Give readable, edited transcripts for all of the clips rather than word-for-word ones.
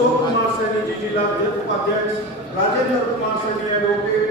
अशोक कुमार सैनी जी जिला उपाध्यक्ष, Rajendra Kumar Saini advocate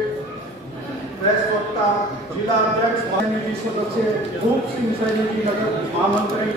press वक्ता, जिला अध्यक्ष सैनी जी सदस्य, भूप सिंह सैनी जी नगर महामंत्री,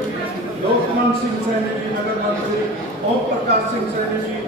लोकमन सिंह सैनी जी नगर मंत्री, ओम प्रकाश सिंह सैनी जी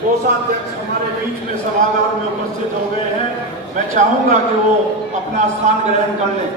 कोषाध्यक्ष हमारे बीच में सभागार में उपस्थित हो गए हैं। मैं चाहूंगा कि वो अपना स्थान ग्रहण कर लें।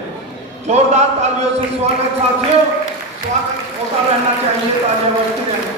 जोरदार तालियों से स्वागत साथियों, स्वागत होता रहना चाहिए, तालियां बजती रहें।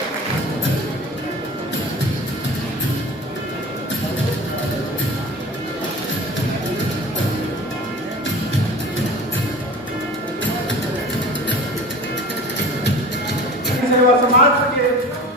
सेवा समाज के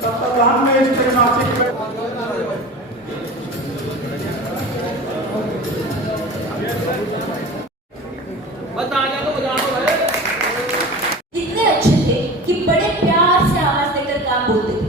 तत्वाधान में इस त्रैमासिक इतने अच्छे थे कि बड़े प्यार से आवाज देकर काम बोलते थे।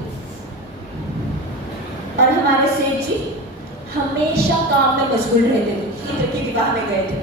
और हमारे सेठ जी हमेशा काम में मशगूल रहते थे। हितर के विवाह में गए थे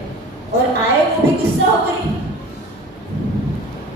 और आए वो भी गुस्सा होकर ही।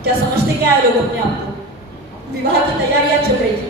क्या समझते क्या है लोग अपने आप को? विवाह की तैयारियां चल रही थी,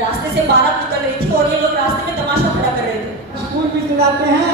रास्ते से बारात निकल रही थी और ये लोग रास्ते में तमाशा खड़ा कर रहे थे। स्कूल भी चलाते हैं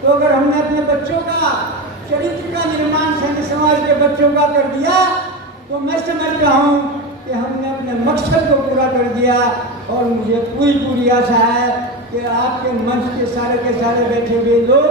तो अगर हमने अपने बच्चों का चरित्र का निर्माण सैन्य समाज के बच्चों का कर दिया तो मैं समझता हूँ कि हमने अपने मकसद को पूरा कर दिया। और मुझे पूरी आशा है कि आपके मंच के सारे बैठे हुए लोग,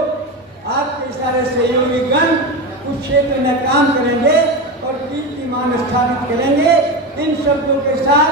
आपके सारे सहयोगी गण उस क्षेत्र में काम करेंगे और कीर्तिमान स्थापित करेंगे। इन शब्दों के साथ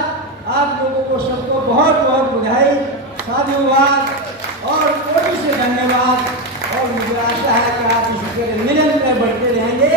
आप लोगों को सबको बहुत बहुत बधाई, साधुवाद और कोटि से धन्यवाद। और मुझे आशा है कि आप इसी तरह निरंतर बढ़ते रहेंगे,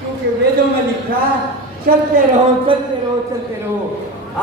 क्योंकि वेदों में लिखा है चलते रहो चलते रहो चलते रहो।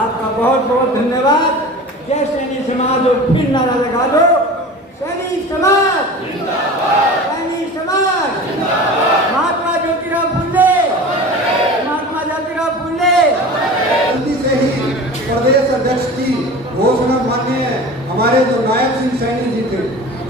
आपका बहुत बहुत धन्यवाद। जय सैनी समाज। और फिर नारा लगा दो, सैनी समाज जिंदाबाद, सैनी समाज जिंदाबाद। महात्मा ज्योतिराव फुले, महात्मा ज्योतिराव फुले। जल्दी से ही प्रदेश अध्यक्ष की घोषणा माननीय हमारे जो नायब सिंह सैनी जी थे,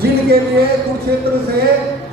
जिनके लिए कुरुक्षेत्र से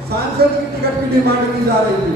सांसद की टिकट की डिमांड की जा रही थी,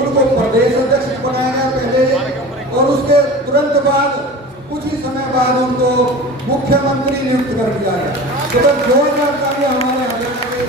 उनको प्रदेश अध्यक्ष बनाया गया पहले, और उसके तुरंत बाद कुछ ही समय बाद उनको मुख्यमंत्री नियुक्त कर दिया गया। केवल 2000 का भी हमारे हरियाणा के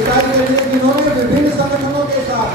इकाई के लिए, जिन्होंने विभिन्न संगठनों के साथ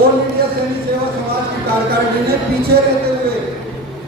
ऑल इंडिया सैनिक सेवा समाज की कार्यकारिणी ने पीछे रहते हुए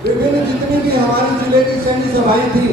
विभिन्न जितनी भी हमारी जिले की सैनिक सभाएं थी,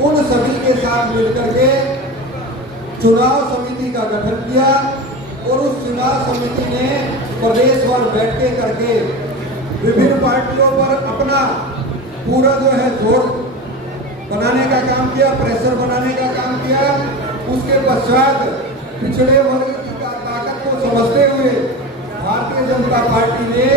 उन सभी के साथ मिलकर के चुनाव समिति का गठन किया। और उस चुनाव समिति ने प्रदेश भर बैठकें करके विभिन्न पार्टियों पर अपना पूरा जो है जोर बनाने का काम किया, प्रेशर बनाने का काम किया। उसके पश्चात पिछड़े वर्ग की ताकत को समझते हुए भारतीय जनता पार्टी ने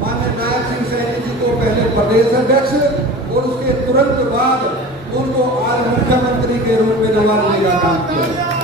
माननीय नायब सिंह सैनी जी को पहले प्रदेश अध्यक्ष और उसके तुरंत बाद उनको आज मुख्यमंत्री के रूप में नवाजने का काम किया।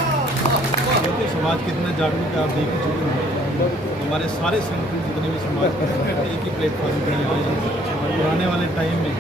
समाज कितना जागरूक है आप देख ही चुके हैं। हमारे सारे संगठन जितने भी समाज के एक ही प्लेटफॉर्म पर आए हैं। पुराने वाले टाइम में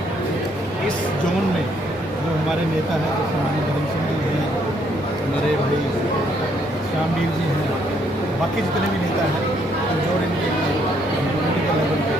इस जोन में जो हमारे नेता हैं, जैसे माननीय धर्म सिंह जी हैं, हमारे भाई श्यामवीर जी हैं, बाकी जितने भी नेता हैं, जो इनके पॉलिटिकल लेवल पे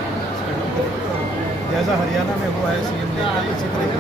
जैसा हरियाणा में हुआ है CM ने इसी तरह की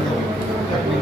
अपनी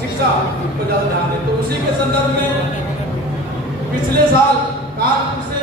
शिक्षा को ज़्यादा ध्यान दें। तो उसी के संदर्भ में पिछले साल कानपुर से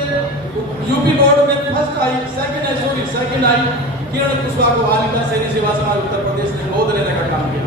यूपी बोर्ड में फर्स्ट आई, सेकंड आई किरण कुशवाहा को ऑल इंडिया सैनिक सेवा समाज उत्तर प्रदेश ने गोद लेने का काम किया।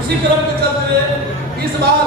उसी क्रम के चलते इस बार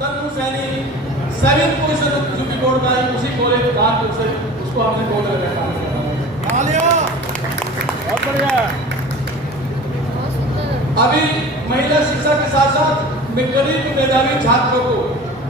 Tannu Saini 7th position UP board में आई, उसी कॉलेज कानपुर से उसको हमने गोद लेने का काम किया। बहुत बढ़िया। अभी महिला शिक्षा के साथ साथ में गरीब मेधावी छात्रों को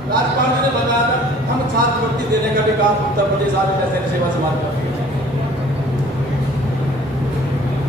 राज्यपाल जी ने बताया था, हम छात्रवृत्ति देने का भी काम उत्तर प्रदेश ऑल इंडिया सैनिक सेवा समाज करते हैं।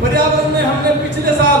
पर्यावरण में हमने पिछले साल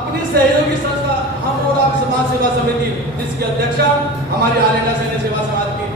अपनी सहयोगी संस्था हम और आप समाज सेवा समिति, जिसकी अध्यक्षा हमारी ऑल इंडिया सैनिक सेवा समाज की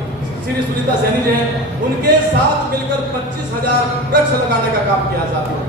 श्री सुनीता सैनी जी हैं, उनके साथ मिलकर 25,000 वृक्ष लगाने का काम किया साथियों।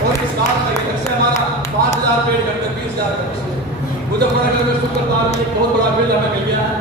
और इस साल का लक्ष्य हमारा 5,000 पेड़ घटकर 20,000 वृक्ष। मुजफ्फरनगर में शुक्रवार में एक बहुत बड़ा पेड़ हमें मिल गया है।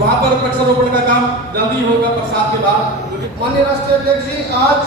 वहाँ पर वृक्षारोपण का काम जल्दी होगा बरसात के बाद। माननीय राष्ट्रीय अध्यक्ष जी, आज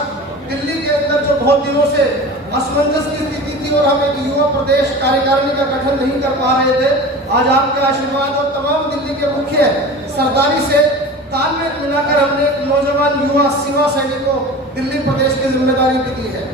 दिल्ली के अंदर जो बहुत दिनों से असमंजस की स्थिति थी और हम एक युवा प्रदेश कार्यकारिणी का गठन नहीं कर पा रहे थे, आज आपका आशीर्वाद और तमाम दिल्ली के मुख्य सरदारी से तालमेल मिलाकर हमने एक नौजवान युवा सेवा सैनिक को दिल्ली प्रदेश की जिम्मेदारी भी दी है।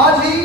आज ही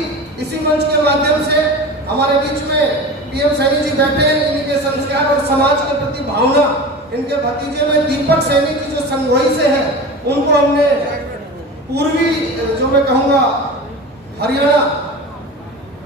इसी मंच के माध्यम से हमारे बीच में पीएम सैनी जी बैठे हैं। इनके संस्कार और समाज के प्रति भावना, इनके भतीजे में दीपक सैनी की जो संगोई से है, उनको हमने पूर्वी जो मैं कहूँगा हरियाणा,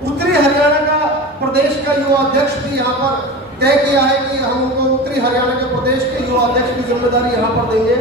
उत्तरी हरियाणा का प्रदेश का युवा अध्यक्ष भी यहाँ पर तय किया है कि हम उनको उत्तरी हरियाणा के प्रदेश के युवा अध्यक्ष की जिम्मेदारी यहाँ पर देंगे।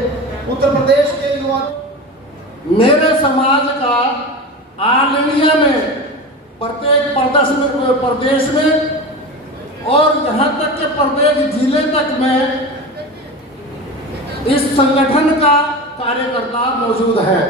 उत्तर प्रदेश के युवा, मेरे समाज का ऑल इंडिया में प्रत्येक प्रदेश में और यहाँ तक के प्रत्येक जिले तक में इस संगठन का कार्यकर्ता मौजूद है।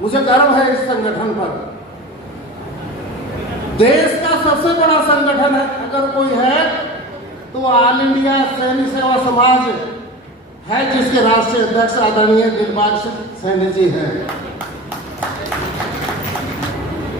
मुझे गर्व है इस संगठन पर। देश का सबसे बड़ा संगठन है अगर कोई है तो ऑल इंडिया सैनिक सेवा समाज है, जिसके राष्ट्रीय अध्यक्ष आदरणीय दिलबाग सिंह सैनी जी हैं।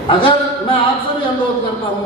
अगर मैं आपसे भी अनुरोध करता हूं,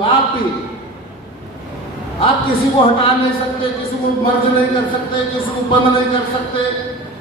आप किसी को हटा नहीं सकते, किसी को मर्ज नहीं कर सकते, किसी को बंद नहीं कर सकते,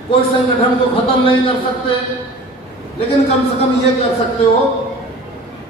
कोई संगठन को खत्म नहीं कर सकते, लेकिन कम से कम ये कर सकते हो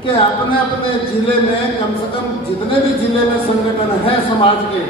कि अपने अपने जिले में कम से कम जितने भी जिले में संगठन है समाज के,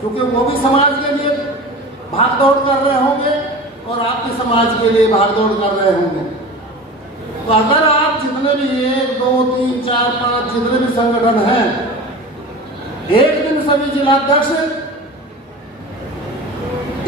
क्योंकि वो भी समाज के लिए भाग दौड़ कर रहे होंगे और आपके समाज के लिए भाग दौड़ कर रहे होंगे, तो अगर आप जितने भी 1, 2, 3, 4, 5 जितने भी संगठन हैं, एक दिन सभी जिलाध्यक्ष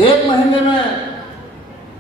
एक महीने में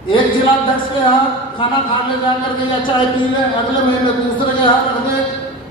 एक जिलाध्यक्ष के यहाँ खाना खाने जाकर के या चाय पी ले, अगले महीने दूसरे के यहाँ रख दे,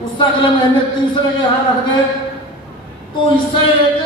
उससे अगले महीने तीसरे के यहाँ रख दे, तो इससे एक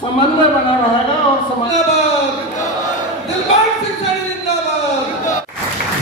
समन्वय बना रहेगा और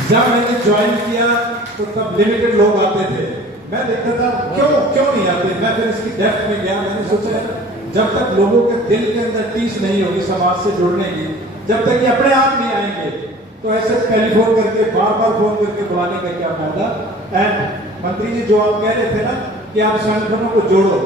जब मैंने ज्वाइन किया तो तब लिमिटेड लोग आते थे। मैं देखता था क्यों नहीं आते। मैं फिर इसकी डेप्थ में गया। मैंने सोचा जब तक लोगों के दिल के अंदर टीस नहीं होगी समाज से जुड़ने की, जब तक ये अपने आप नहीं आएंगे, तो ऐसे टेलीफोन करके बार बार फोन करके बुलाने का क्या फायदा। एंड मंत्री जी, जो आप कह रहे थे ना कि आप संगठनों को जोड़ो,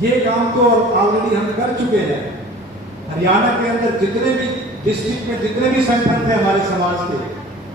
ये काम तो ऑलरेडी हम कर चुके हैं। हरियाणा के अंदर जितने भी डिस्ट्रिक्ट में जितने भी संगठन थे हमारे समाज के,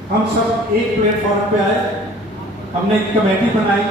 हम सब एक प्लेटफॉर्म पे आए। हमने एक कमेटी बनाई,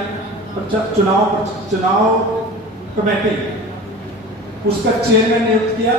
चुनाव कमेटी, उसका चेयरमैन नियुक्त किया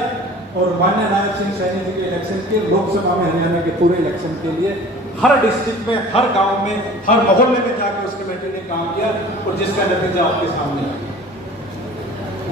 और माननीय नायब सिंह सैनी जी के इलेक्शन के, लोकसभा में हरियाणा के पूरे इलेक्शन के लिए हर डिस्ट्रिक्ट में, हर गांव में, हर मोहल्ले में जाकर उस कमेटी ने काम किया और जिसका नतीजा आपके सामने है।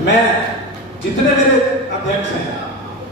मैं जितने मेरे अध्यक्ष हैं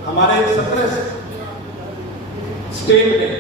हमारे 17 स्टेट में,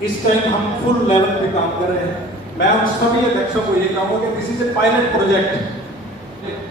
इस टाइम हम फुल लेवल पे काम कर रहे हैं। मैं उन सभी अध्यक्षों को ये कहूँगा कि this is a pilot project,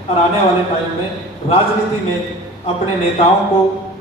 और आने वाले टाइम में राजनीति में अपने नेताओं को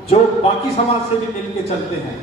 जो बाकी समाज से भी मिलके चलते हैं,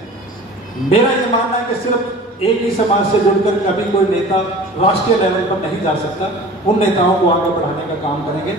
मेरा ये मानना है कि सिर्फ एक ही समाज से जुड़कर कभी कोई नेता राष्ट्रीय लेवल पर नहीं जा सकता। उन नेताओं को आगे बढ़ाने का काम करेंगे।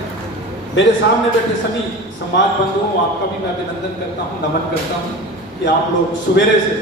मेरे सामने बैठे सभी समाज बंधुओं, आपका भी मैं अभिनंदन करता हूँ, नमन करता हूँ कि आप लोग सवेरे से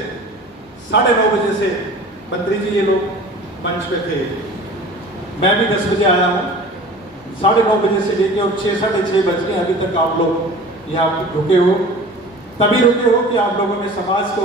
9:30 बजे से, मंत्री जी ये लोग मंच पे थे, मैं भी 10 बजे आया हूँ, 9:30 बजे से लेके और 6, 6:30 बज गए अभी तक आप लोग यहाँ रुके हो। तभी रुके हो कि आप लोगों ने समाज को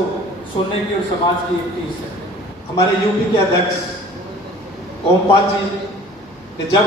सुनने की और समाज की एक चीज है। हमारे यूपी के अध्यक्ष ओमपाल जी ने जब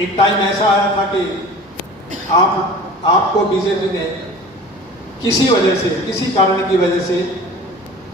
एक टाइम ऐसा आया था कि आपको बीजेपी ने किसी वजह से, किसी कारण की वजह से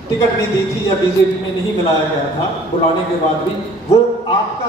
टिकट नहीं दी थी या बीजेपी में नहीं मिलाया गया था, बुलाने के बाद भी वो आपका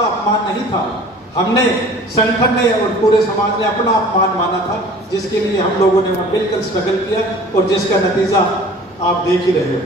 अपमान नहीं था। हमने, संगठन ने और पूरे समाज ने अपना अपमान माना था, जिसके लिए हम लोगों ने वहाँ मिलकर स्ट्रगल किया और जिसका नतीजा आप देख ही रहे हो।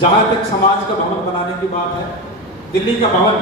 जहाँ तक समाज का भवन बनाने की बात है, दिल्ली का भवन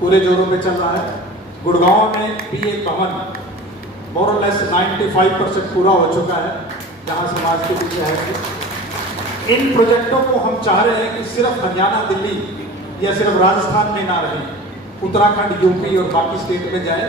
पूरे जोरों पे चल रहा है। गुड़गांव में भी एक भवन मोर और लेस 95% पूरा हो चुका है, जहाँ समाज के पीछे है। इन प्रोजेक्टों को हम चाह रहे हैं कि सिर्फ हरियाणा, दिल्ली या सिर्फ राजस्थान में ना रहे, उत्तराखंड, यूपी और बाकी स्टेट में जाए।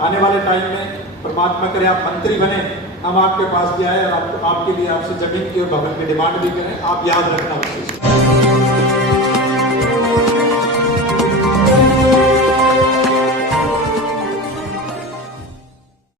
आने वाले टाइम में परमात्मा करे आप मंत्री बने हम आपके पास भी आए और आपके लिए आपसे जमीन की और भवन की डिमांड भी करें, आप याद रखना उस चीज़ को।